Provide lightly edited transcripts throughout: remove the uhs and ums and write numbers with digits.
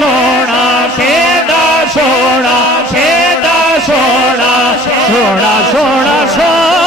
सोना केदा सोना केदा सोना सोना सोना सोना सोना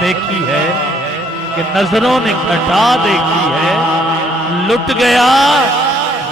देखी है कि नजरों ने घटा देखी है, लुट गया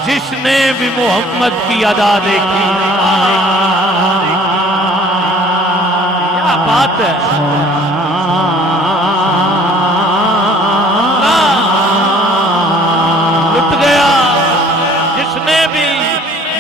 जिसने भी मोहम्मद की अदा देखी। क्या बात है, लुट गया जिसने भी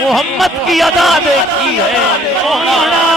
मोहम्मद की अदा देखी है।